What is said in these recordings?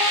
Hey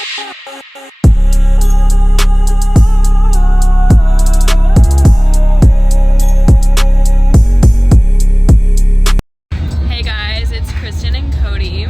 guys, it's Kristen and Cody,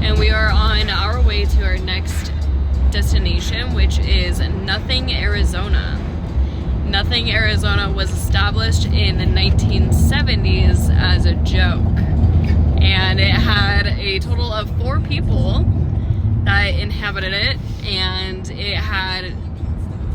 and we are on our way to our next destination, which is Nothing, Arizona. Nothing, Arizona was established in the 1970s as a joke, and it had a total of 4 people that inhabited it, and it had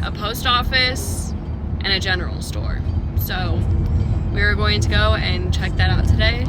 a post office and a general store. So we are going to go and check that out today.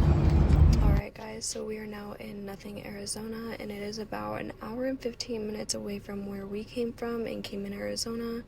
Alright guys, so we are now in Nothing, Arizona, and it is about an hour and 15 minutes away from where we came from in Cayman, Arizona,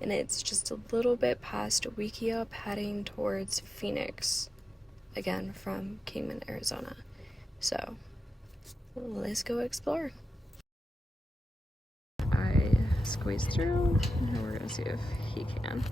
and it's just a little bit past Wikiup heading towards Phoenix, again from Cayman, Arizona. So let's go explore. I squeezed through, and we're gonna see if he can.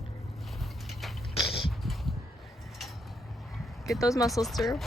Get those muscles through.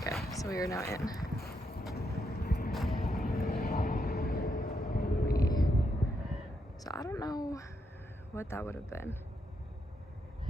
Okay, so we are now in. So I don't know what that would have been.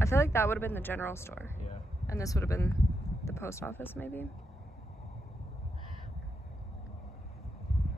I feel like that would have been the general store. Yeah. And this would have been the post office, maybe.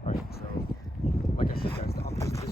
Alright, so like I said, guys,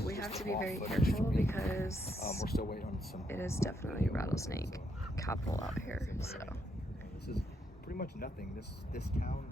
We have to be very careful because we're still waiting on some. it is definitely rattlesnake capital out here. So This is pretty much nothing. This town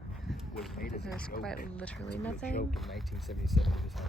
was made as there's a joke. quite literally It was a nothing. joke in 1977. It just had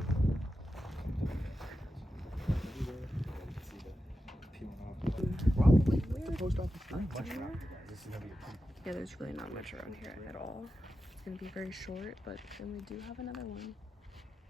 everywhere. You can see that peeling off. Probably the post office. Not much around here, guys. This is gonna be a pretty. Yeah, there's really not much around here at all. It's gonna be very short, but then we do have another one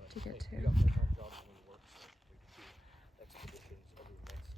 to get to. We got full-time jobs when we work, so we can do expeditions over the next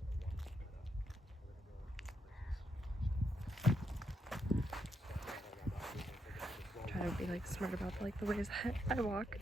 Try to be like smart about like the ways that I walk.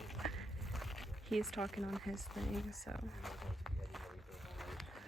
He's talking on his thing, so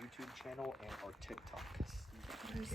YouTube channel and our TikTok. there's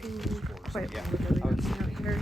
quite literally nothing out here.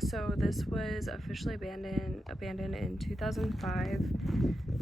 So this was officially abandoned in 2005.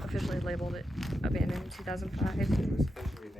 Officially labeled it abandoned in 2005.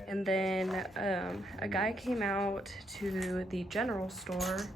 And then a guy came out to the general store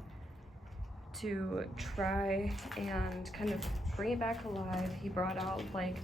to try and kind of bring it back alive. He brought out like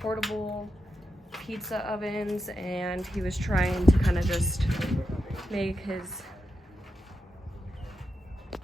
portable pizza ovens, and he was trying to kind of just make his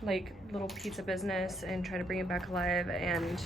like little pizza business and try to bring it back alive, and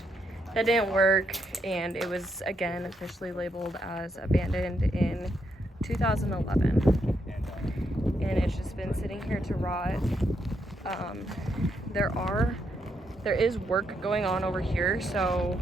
that didn't work, and it was again officially labeled as abandoned in 2011, and it's just been sitting here to rot. There is work going on over here, so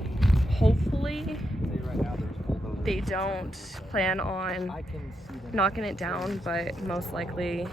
hopefully they don't plan on knocking it down, but most likely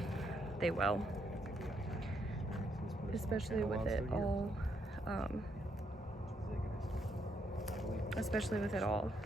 they will, especially with it all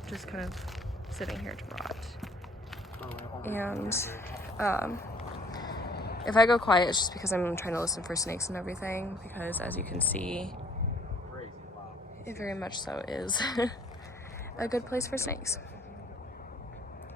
just kind of sitting here to rot. And if I go quiet, it's just because I'm trying to listen for snakes and everything, because as you can see, it very much so is a good place for snakes.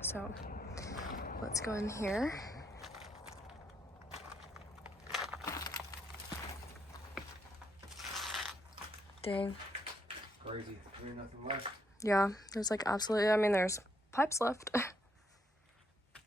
So let's go in here. Dang. Crazy. There's nothing left. Yeah, there's like absolutely, I mean, there's pipes left,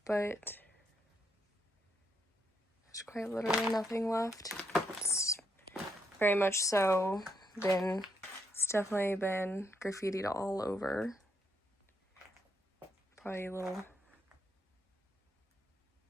but there's quite literally nothing left. It's very much so it's definitely been graffitied all over. Probably little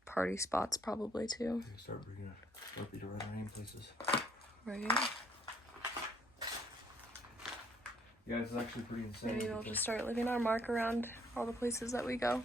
party spots probably too. Start bringing Sharpie to write our name places. Right? Yeah, it's actually pretty insane. Maybe we'll just start leaving our mark around all the places that we go.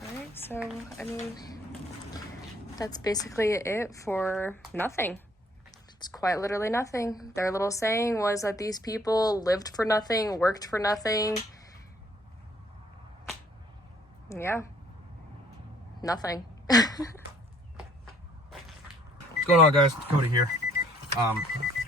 Alright, so, I mean, that's basically it for nothing. It's quite literally nothing. Their little saying was that these people lived for nothing, worked for nothing. Yeah. Nothing. What's going on, guys? Cody here.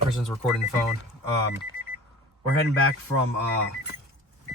Kristen's recording the phone. We're heading back from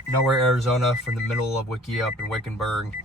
nowhere, Arizona, from the middle of Wiki up in Wickenburg,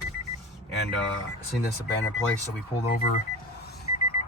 and seen this abandoned place, so we pulled over.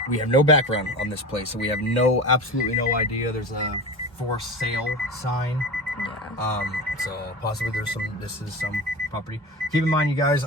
We have no background on this place, so we have absolutely no idea. There's a for sale sign. Yeah. So possibly this is some property. Keep in mind, you guys,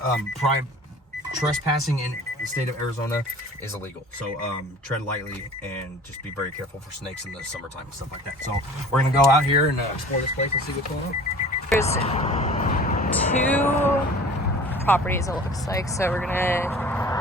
trespassing in the state of Arizona is illegal. So tread lightly and just be very careful for snakes in the summertime and stuff like that. So we're gonna go out here and explore this place and see what's going on. There's 2 properties, it looks like, so we're gonna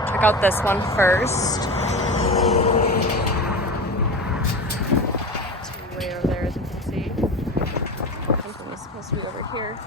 check out this one first. It's way over there, as you can see. Something was supposed to be over here.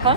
Huh?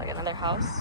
Like another house?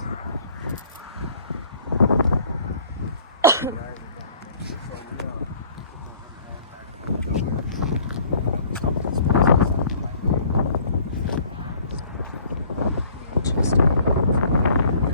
Interesting.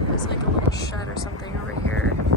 There's like a little shed or something over here. And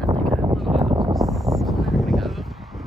then like a little house. There we go.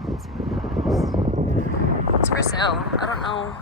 Let's see what that is. It's for sale. I don't know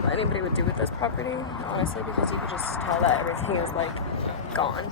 what anybody would do with this property, honestly, because you could just tell that everything is like gone.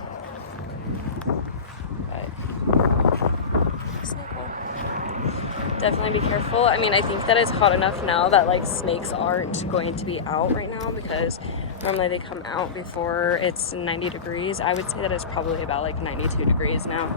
Definitely be careful. I mean, I think that it's hot enough now that like snakes aren't going to be out right now, because normally they come out before it's 90 degrees. I would say that it's probably about like 92 degrees now.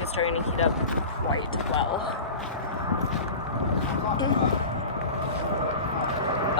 It's starting to heat up quite well.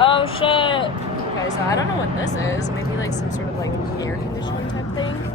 Oh shit. Okay, so I don't know what this is. Maybe like some sort of like air conditioning type thing.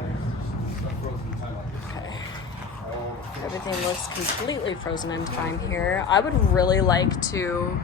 Everything looks completely frozen in time here. I would really like to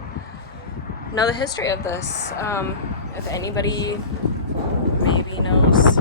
know the history of this. If anybody maybe knows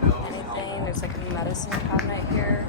anything, there's like a medicine cabinet here.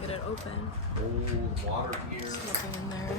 Get it open. Old water here. There's nothing in there.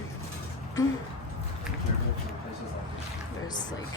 There's like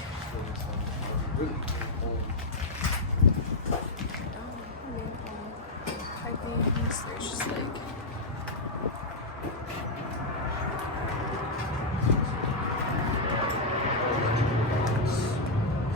pipings. There's just like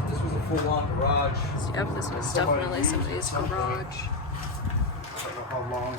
this was a full-on garage. yep, this was definitely somebody's garage. I don't know how long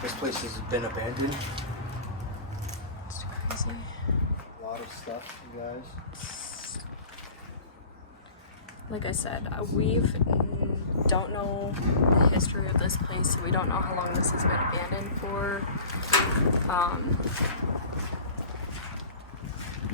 this place has been abandoned. It's crazy. A lot of stuff, you guys. Like I said, we don't know the history of this place, so we don't know how long this has been abandoned for.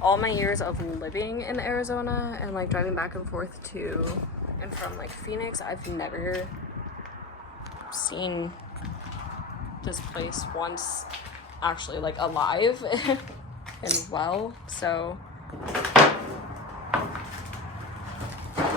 All my years of living in Arizona and like driving back and forth to and from like Phoenix, I've never seen this place once actually like alive and well. So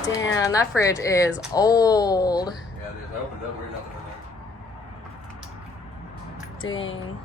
damn, that fridge is old. Yeah, it is. I opened it up, there's nothing in there. Dang.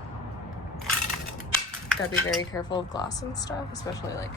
Gotta be very careful of glass and stuff, especially like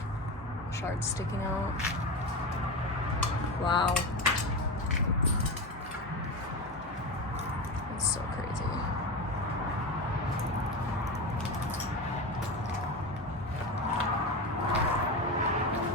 shards sticking out. Wow. That's so crazy.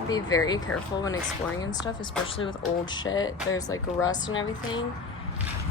Be very careful when exploring and stuff, especially with old shit. There's like rust and everything.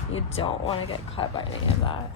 You don't want to get cut by any of that.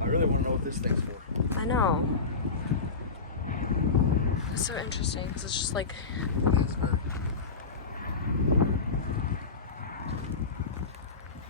I really want to know what this thing's for. I know. It's so interesting because it's just like.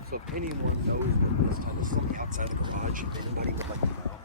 So if anyone knows what this type of stuff outside the garage, if anybody would like to know,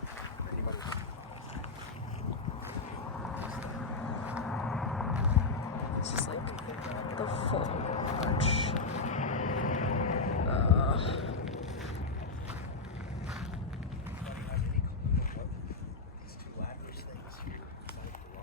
if anybody. This is like the full garage.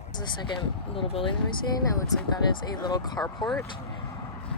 This is the second little building that we're seeing. It looks like that is a little carport.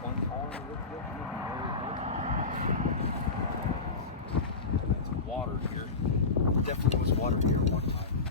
one car and that's water here. Definitely was water here one time.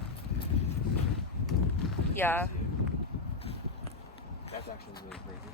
Yeah. That's actually really crazy.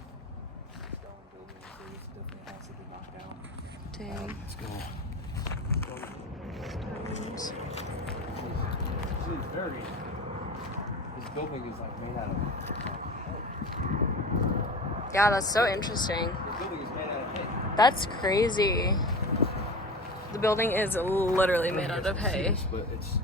Stone building, so it's definitely has to be knocked out. Dang. Let's go. Stones. It's very. This building is like made out of. Yeah, that's so interesting. This building is made out of hay. That's crazy. The building is literally made out of hay. This, but it's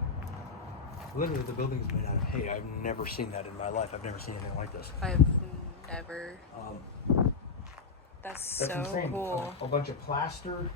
literally the building is made out of hay. I've never seen that in my life. I've never seen anything like this. I've never. That's so insane. cool. A bunch of plaster.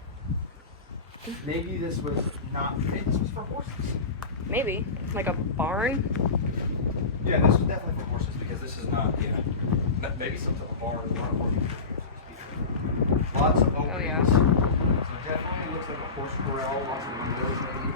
Maybe this was not. Maybe this was for horses. Maybe. Like a barn? Yeah, this was definitely for horses because this is not. Yeah. Maybe some type of barn or horse. Lots of openings. Oh, yeah. So definitely looks like a horse corral. Lots of windows, maybe.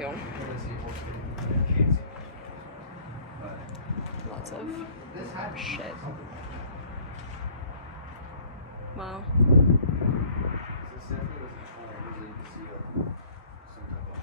Ew. Let's see if horse can't see. But Lots of this had shit. Wow. This definitely was a tool. Usually you can see some type of.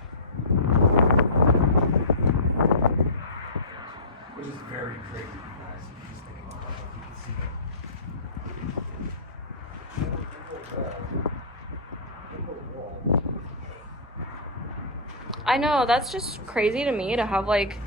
Which is very crazy, guys. Just thinking about that. You can see that. I know, that's just crazy to me to have like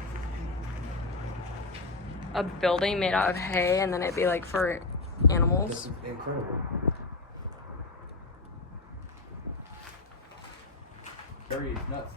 a building made out of hay and then it'd be like for animals. This is incredible. Very nuts.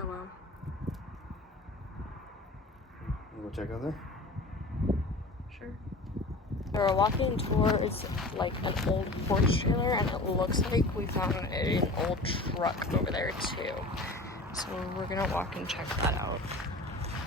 Oh wow. You go check out there? Sure. We were walking towards like an old horse trailer and it looks like we found an old truck over there too. So we're gonna walk and check that out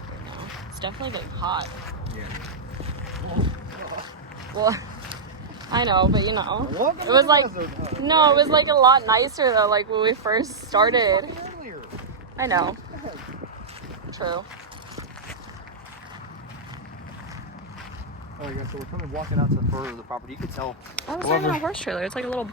right now. It's definitely getting hot. Yeah. Well, I know, but you know, it was like, no, it was like a lot nicer though, like when we first started. I know. True. Oh yeah, so we're coming walking out to the further of the property. You can tell. Oh, it's not even a horse trailer. It's like a little,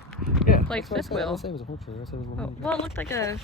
Yeah. like fifth wheel. I say it was a horse trailer. I say it was a Oh, well, it looked like a.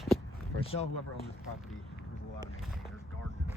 For tell whoever owns this property, there's a lot of maintainers, gardens,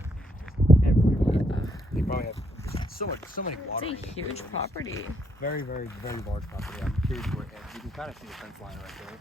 just everywhere. They probably have so many water. It's a huge property. Very, very, very large property. I'm curious where it ends. You can kind of see the fence line right there.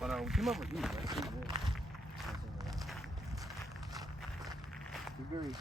But we came over here, right? See this. It's very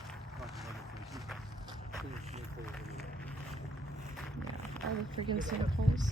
Yeah, are the freaking samples?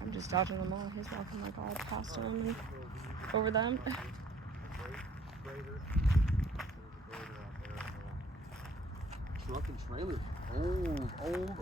I'm just dodging them all. He's walking like all past them and over them. truck and trailer.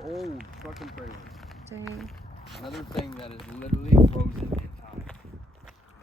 Old truck and trailer. Dang. Another thing that is literally frozen in time.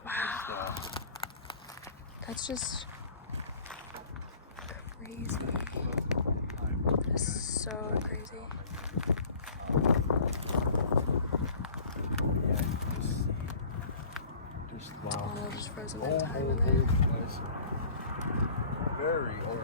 Wow. That's just crazy. That's so crazy. Yeah, just wow. Oh, just frozen in Old time in there. place. Very old.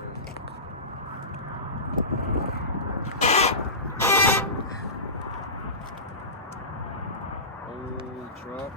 Old truck.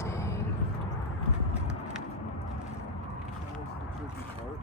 Dang. That was the tricky part.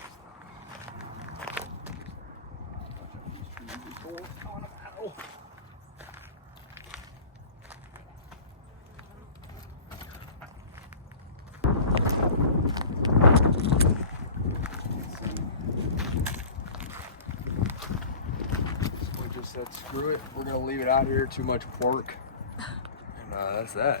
We just said screw it, we're gonna leave it out here, too much work. And that's that.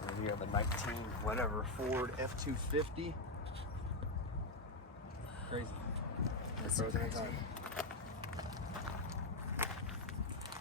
And then you have a 19 whatever Ford F-250. Crazy. That's so Frozen in crazy. time.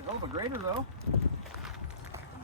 Hell of a grader though.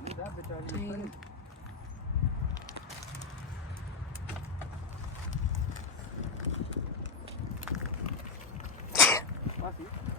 Leave that bitch out here. Dang.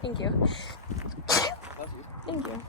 Thank you. Thank you.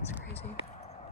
It's crazy.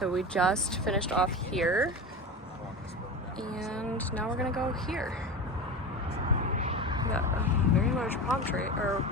So we just finished off here, and now we're gonna go here. We got a very large palm tree, or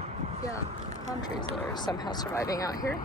yeah, palm trees that are somehow surviving out here.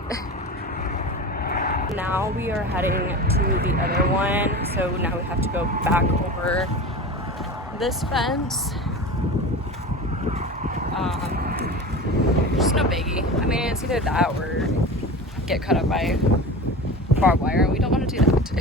Now we are heading to the other one, so now we have to go back over this fence. Just no biggie. I mean, it's either that or get cut up by barbed wire, and we don't want to do that.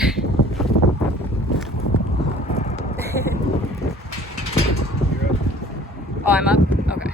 Oh, I'm up? Okay.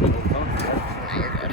No, you're good.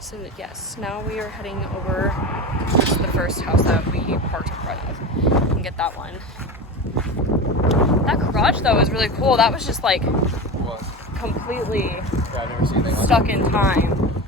So yes, now we are heading over towards the first house that we parked in front of and get that one. That garage though is really cool. That was just like completely stuck in time.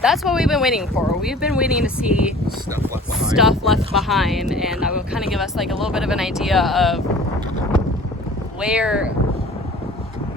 That's what we've been waiting for. We've been waiting to see stuff left behind, and that will kind of give us like a little bit of an idea of where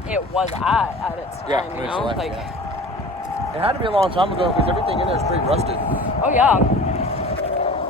it was at its time, you know? Like, it had to be a long time ago because everything in there is pretty rusted. Oh yeah.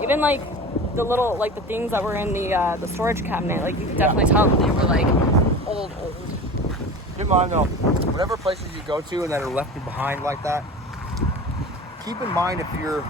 Even like the little, like the things that were in the storage cabinet, like you could definitely tell that they were like old. Keep in mind though, whatever places you go to and that are left behind like that, keep in mind if you're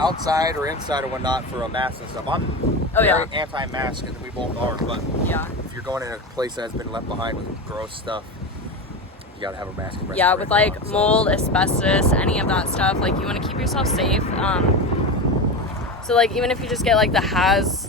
outside or inside or whatnot for a mask and stuff. I'm very anti-mask, and we both are, but yeah, if you're going in a place that has been left behind with gross stuff, you gotta have a mask. Yeah, with like mold, asbestos, any of that stuff, like you want to keep yourself safe. So like even if you just get like the haz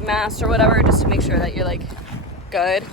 mask or whatever, just to make sure that you're like good.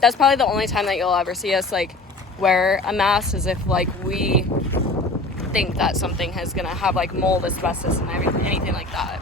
That's probably the only time that you'll ever see us like wear a mask, is if like we think that something is gonna have like mold, asbestos, and anything like that.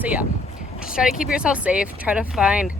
So yeah, just try to keep yourself safe. Try to find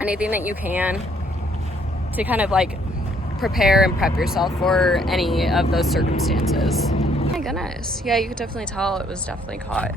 anything that you can to kind of like prepare and prep yourself for any of those circumstances. Oh my goodness. Yeah, you could definitely tell it was definitely caught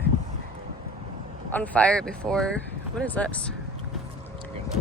on fire before. What is this?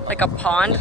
Like a pond?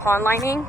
Pond lining?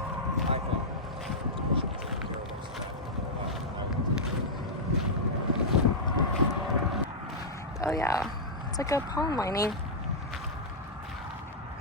Oh yeah, it's like a pond lining.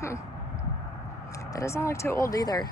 That doesn't look too old either.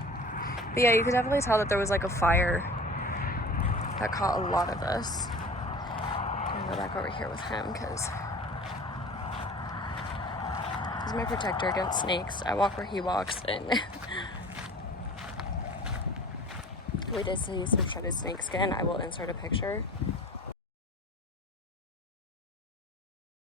But yeah, you could definitely tell that there was like a fire that caught a lot of this. I'm gonna go back over here with him because he's my protector against snakes. I walk where he walks, and we did see some shredded snake skin. I will insert a picture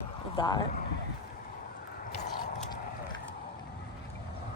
of that.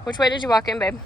Which way did you walk in, babe?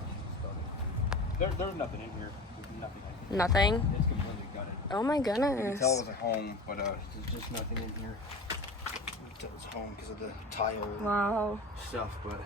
There's nothing in here. Nothing. Nothing? It's completely gutted. Oh my goodness. You can tell it was a home, but there's just nothing in here. You can tell it's home because of the tile stuff, but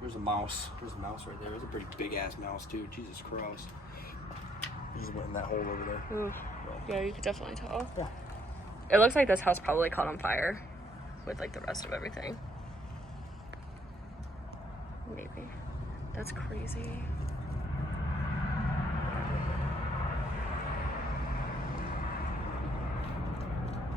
there's a mouse. There's a mouse right there. There's a pretty big ass mouse too. Jesus Christ. He just went in that hole over there. Ooh. Yeah, you could definitely tell. Yeah. It looks like this house probably caught on fire with like the rest of everything. Maybe. That's crazy.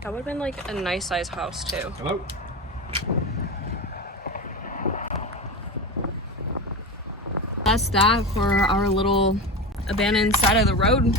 That would have been like a nice size house too. Hello? That's that for our little abandoned side of the road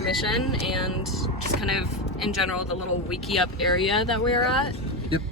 mission, and just kind of in general the little wiki up area that we're at. Yep.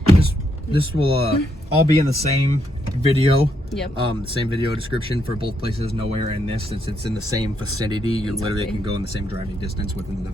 This will all be in the same video. Yep. The same video description for both places. Nowhere in this, since it's in the same vicinity. You literally can go in the same driving distance within the,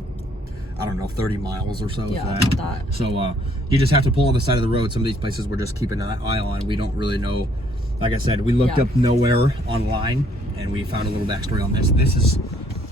I don't know, 30 miles or so. Yeah, that. So you just have to pull on the side of the road. Some of these places we're just keeping an eye on. We don't really know. Like I said, we looked up Nowhere online, and we found a little backstory on this. This is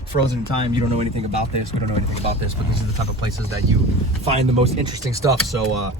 frozen in time. You don't know anything about this. We don't know anything about this, but this is the type of places that you find the most interesting stuff. So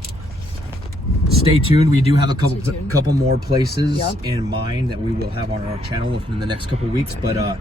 stay tuned. We do have a couple more places in mind that we will have on our channel within the next couple weeks, but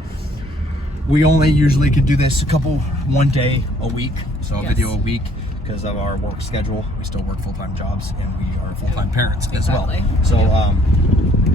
we only usually could do this one day a week, so a video a week, because of our work schedule. We still work full-time jobs, and we are full-time parents as well. So,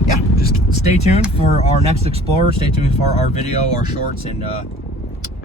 yeah, just stay tuned for our next Explorer. Stay tuned for our video, our shorts, and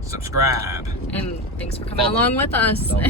subscribe. And thanks for coming along with us. So. All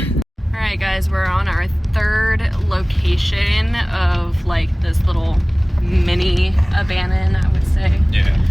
right, guys, we're on our third location of like this little mini abandon, I would say. Yeah.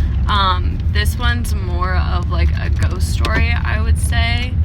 This one's more of like a ghost story, I would say.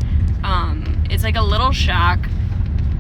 It's like a little shack.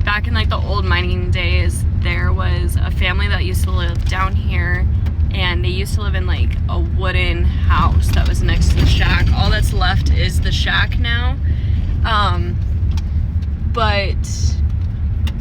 Back in like the old mining days, there was a family that used to live down here, and they used to live in like a wooden house that was next to the shack. All that's left is the shack now. But it's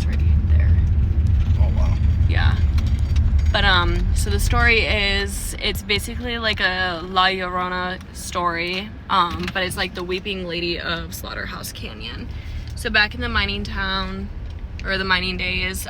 right there. Oh, wow. Yeah. But so the story is, it's basically like a La Llorona story, but it's like the weeping lady of Slaughterhouse Canyon. So back in the mining town, or the mining days,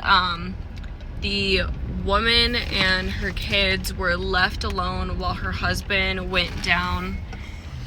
the woman and her kids were left alone while her husband went down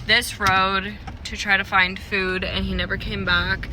this road to try to find food, and he never came back.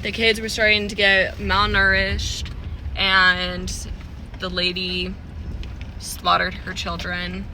The kids were starting to get malnourished, and the lady slaughtered her children,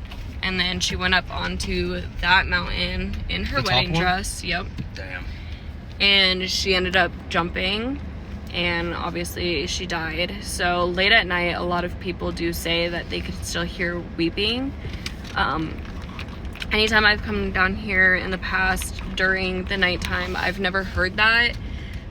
and then she went up onto that mountain in her wedding dress. Yep. Damn. And she ended up jumping, and obviously she died. So late at night, a lot of people do say that they could still hear weeping. Anytime I've come down here in the past during the nighttime, I've never heard that,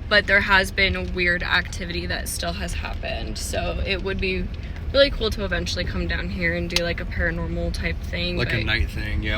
but there has been weird activity that still has happened. So it would be really cool to eventually come down here and do like a paranormal type thing. Like a night thing, yeah.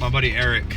My buddy Eric,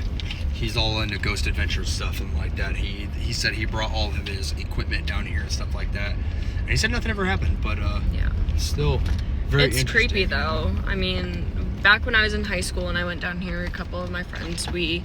he's all into ghost adventure stuff and like that. He said he brought all of his equipment down here and stuff like that. And he said nothing ever happened, but yeah, still very it's interesting. creepy though. I mean, back when I was in high school and I went down here, a couple of my friends, we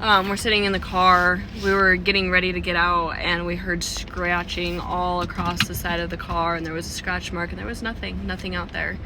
were sitting in the car. We were getting ready to get out, and we heard scratching all across the side of the car, and there was a scratch mark, and there was nothing out there.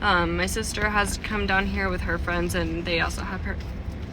My sister has come down here with her friends, and they also have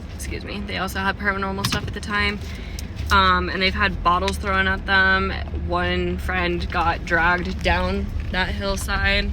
paranormal stuff at the time. And they've had bottles thrown at them. One friend got dragged down that hillside.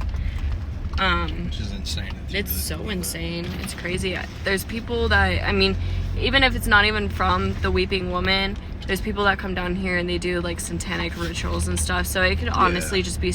Which is insane. It's so insane. It's crazy. There's people that, I mean, even if it's not even from the Weeping Woman, there's people that come down here and they do like satanic rituals and stuff. So it could honestly just be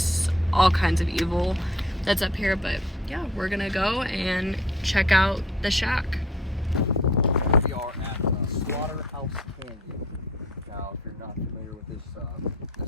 all kinds of evil that's up here. But yeah, we're gonna go and check out the shack. We are at Slaughterhouse Canyon. Now, if you're not familiar with this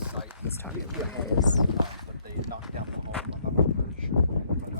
site, He's talking about his. but they knocked down the home. I'm not really sure. But,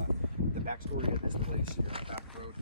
the backstory of this place here, back road,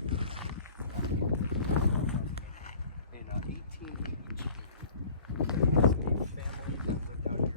in 1882, a family that lived down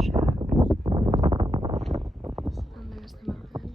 here. And there's the mountain.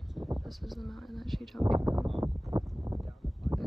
This was the mountain that she jumped from.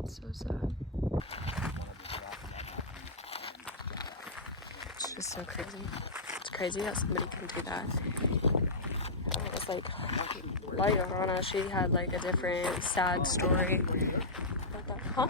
It's so sad. It's just so crazy. It's crazy that somebody can do that. And it was like, La Llorona, she had like a different sad story. About that. Huh?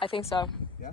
I think so. Yeah.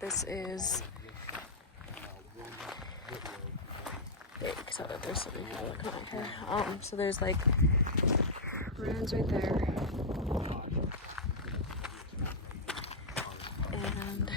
This is big, so there's something here looking right here. So there's like ruins right there. And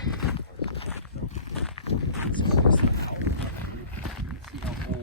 so there's See how old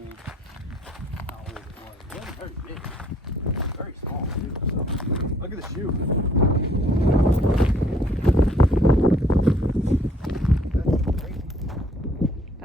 it was. It wasn't very big. Very small too. So look at the shoe.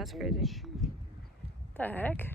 that's crazy. What the heck?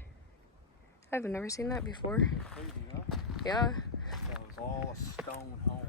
I've never seen that before. Crazy, huh? Yeah. That was all a stone home.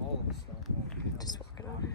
All of a stone home. Just walking over.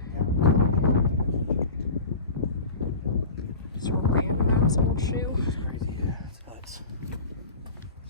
Just a random ass old shoe. It's crazy. Yeah, it's nuts.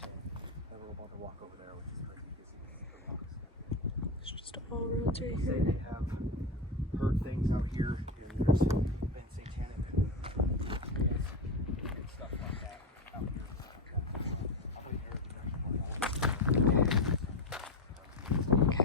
So, never about to walk over there, which is crazy because the rocks. It's just all roads right Say here. they have heard things out here. There's been satanic stuff like that out here. Probably Okay.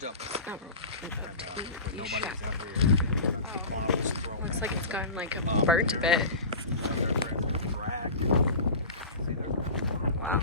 still. Oh, a TV shack. Oh, looks like it's gotten like burnt a bit. Wow.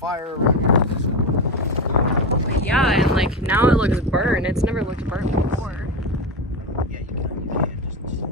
Fire. Yeah, and like now it looks burnt. It's never looked burnt before. Yeah, you can just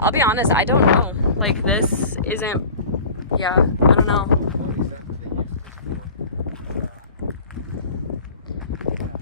I'll be honest, I don't know. Like this isn't, yeah, I don't know.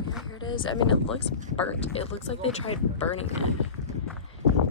Yeah, here it is. I mean, it looks burnt. It looks like they tried burning it.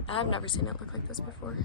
I've never seen it look like this before.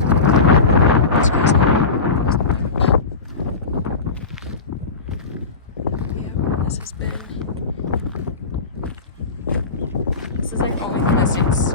That's crazy. Yeah, this has been. This is like only the six.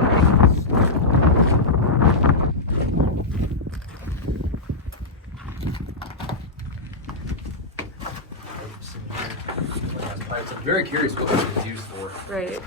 I'm very curious what this was used for. Right.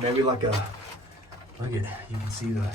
Maybe like a, look at, you can see the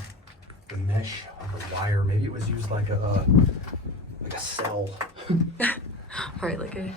mesh of the wire. Maybe it was used like a cell. Right, like a.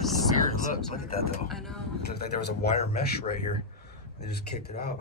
Look at that though. I know. It looked like there was a wire mesh right here. They just kicked it out.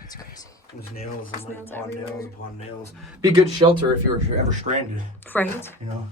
That's crazy. There's nails and Nails upon nails everywhere. upon nails. Be a good shelter if you're ever stranded, Right. you know.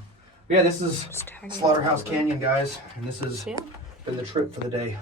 Yeah, this is Just tagging Slaughterhouse it. Canyon, guys, and this has Yeah. been the trip for the day.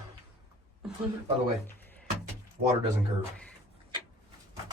By the way, water doesn't curve.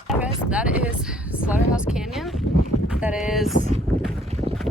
Hi guys, that is Slaughterhouse Canyon. That is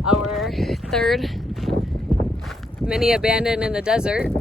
our third mini abandoned in the desert.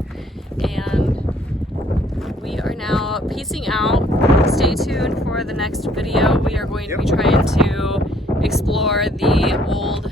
And we are now piecing out. Stay tuned for the next video. We are going to be trying to explore the old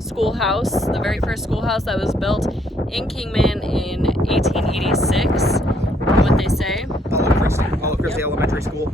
schoolhouse, the very first schoolhouse that was built in Kingman in 1886, what they say. Apollo Christie Elementary School.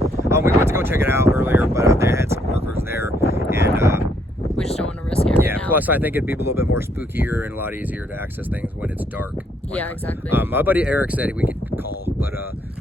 We went to go check it out earlier, but they had some workers there, and We just don't want to risk it right now. Plus I think it'd be a little bit more spookier and a lot easier to access things when it's dark. Yeah, exactly. My buddy Eric said we could call, but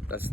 that's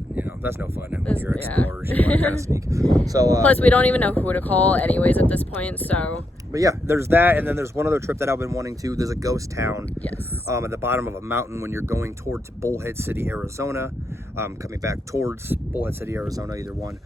no fun when you're explorers. You want to kind of sneak. So Plus, we don't even know who to call anyways at this point, so. But yeah, there's that, and then there's one other trip that I've been wanting to. There's a ghost town. Yes. At the bottom of a mountain when you're going towards Bullhead City, Arizona. Coming back towards Bullhead City, Arizona, either one.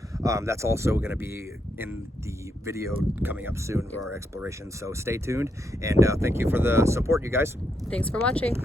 That's also going to be in the video coming up soon for our exploration. So stay tuned, and thank you for the support, you guys. Thanks for watching.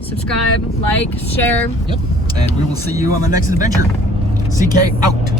Subscribe, like, share. Yep. And we will see you on the next adventure. CK out.